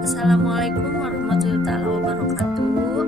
Assalamualaikum warahmatullahi wabarakatuh.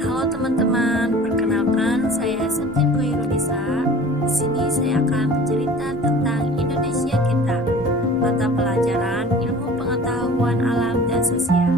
Halo teman-teman, perkenalkan saya Septin Koirunisa. Di sini saya akan bercerita tentang Indonesia kita, mata pelajaran ilmu pengetahuan alam dan sosial.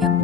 Yuk,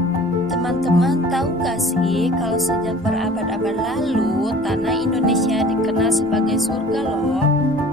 teman-teman tahu gak sih kalau sejak berabad-abad lalu tanah Indonesia dikenal sebagai surga loh.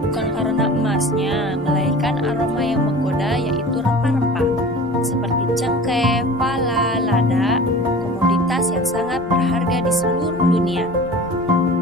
Bukan karena emasnya, melainkan aroma yang menggoda yaitu rempah-rempah seperti cengkeh, pala, lada, komoditas yang sangat berharga di seluruh dunia.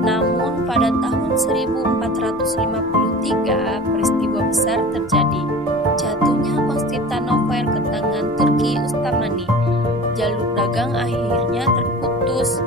Namun pada tahun 1453 peristiwa besar terjadi. Jatuhnya Konstantinopel ke tangan Turki Utsmani. Jalur dagang akhirnya terputus.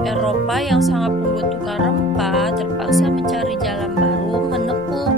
Eropa yang sangat membutuhkan rempah terpaksa mencari jalan baru menempuh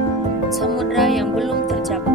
samudra yang belum terjamah.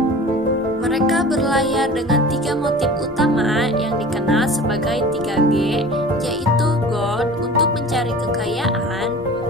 Mereka berlayar dengan 3 motif utama yang dikenal sebagai 3G, yaitu gold untuk mencari kekayaan,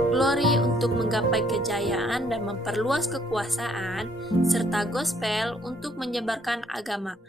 glory untuk menggapai kejayaan dan memperluas kekuasaan, serta gospel untuk menyebarkan agama.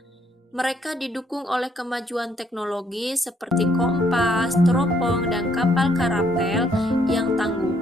Mereka didukung oleh kemajuan teknologi seperti kompas, teropong, dan kapal karapel yang tangguh.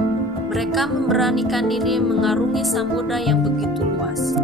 Mereka memberanikan diri mengarungi samudra yang begitu luas.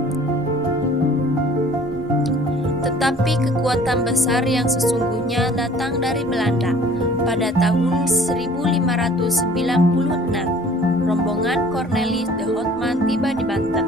Tetapi kekuatan besar yang sesungguhnya datang dari Belanda. Pada tahun 1596, rombongan Cornelis de Houtman tiba di Banten.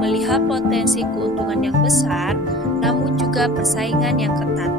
Melihat potensi keuntungan yang besar, namun juga persaingan yang ketat,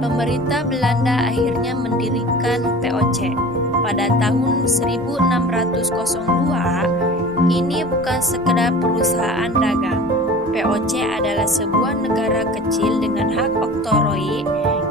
pemerintah Belanda akhirnya mendirikan VOC. Pada tahun 1602, ini bukan sekedar perusahaan dagang. VOC adalah sebuah negara kecil dengan hak oktroi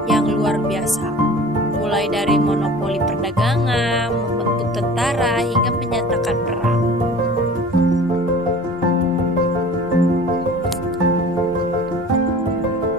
yang luar biasa, mulai dari monopoli perdagangan, membentuk tentara, hingga menyatakan perang.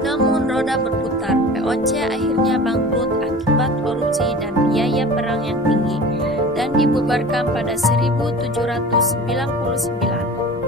Namun roda berputar, VOC akhirnya bangkrut akibat korupsi dan biaya perang yang tinggi, dan dibubarkan pada 1799.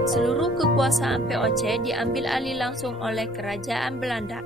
Seluruh kekuasaan VOC diambil alih langsung oleh kerajaan Belanda.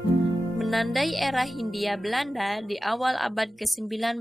Menandai era Hindia Belanda di awal abad ke-19,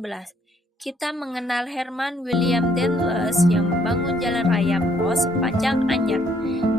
kita mengenal Herman William Daendels yang membangun jalan raya pos sepanjang Anyer,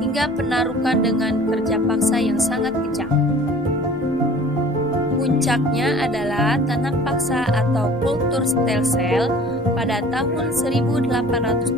hingga penarukan dengan kerja paksa yang sangat kejam. Puncaknya adalah tanam paksa atau kultur stelsel. Pada tahun 1830,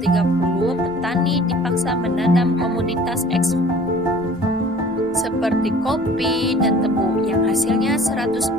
petani dipaksa menanam komoditas ekspor seperti kopi dan tebu yang hasilnya 100%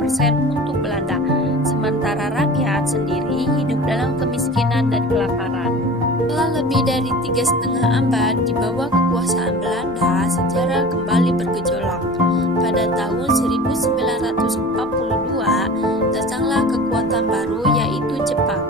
untuk Belanda, sementara rakyat sendiri hidup dalam kemiskinan dan kelaparan. Setelah lebih dari 3,5 abad di bawah kekuasaan Belanda, sejarah kembali bergejolak. Pada tahun 1942, datanglah kekuatan baru yaitu Jepang.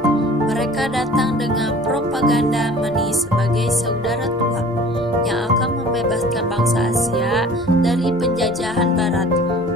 Mereka datang dengan propaganda manis sebagai saudara tua yang akan membebaskan bangsa Asia dari penjajahan Barat.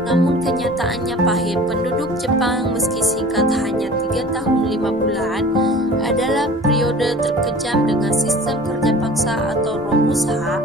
Namun kenyataannya pahit. Penduduk Jepang meski singkat hanya 3 tahun 5 bulan adalah periode terkejam dengan sistem kerja paksa atau romusha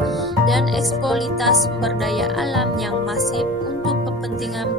dan eksploitasi sumber daya alam yang masif untuk kepentingan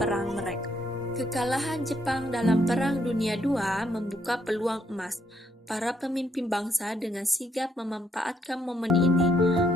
perang mereka. Kekalahan Jepang dalam Perang Dunia II membuka peluang emas. Para pemimpin bangsa dengan sigap memanfaatkan momen ini.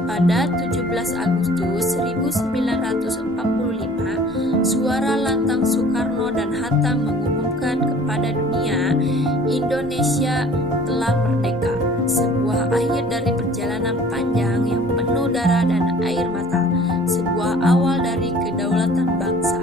Pada 17 Agustus 1945, suara lantang Soekarno dan Hatta mengumumkan kepada dunia, Indonesia telah merdeka. Sebuah akhir dari perjalanan panjang yang penuh darah dan air mata. Sebuah awal dari kedaulatan bangsa.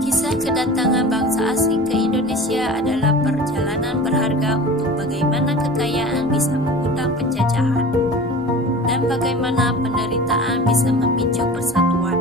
Kisah kedatangan bangsa asing ke Indonesia adalah perjalanan berharga untuk bagaimana kekayaan bisa mengundang penjajahan dan bagaimana penderitaan bisa memicu persatuan.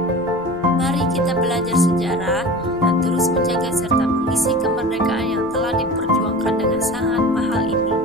Mari kita belajar sejarah dan terus menjaga serta mengisi kemerdekaan yang telah diperjuangkan dengan sangat mahal ini.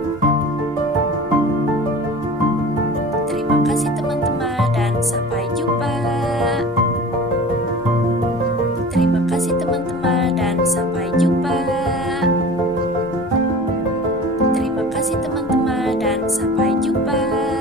Terima kasih teman-teman dan sampai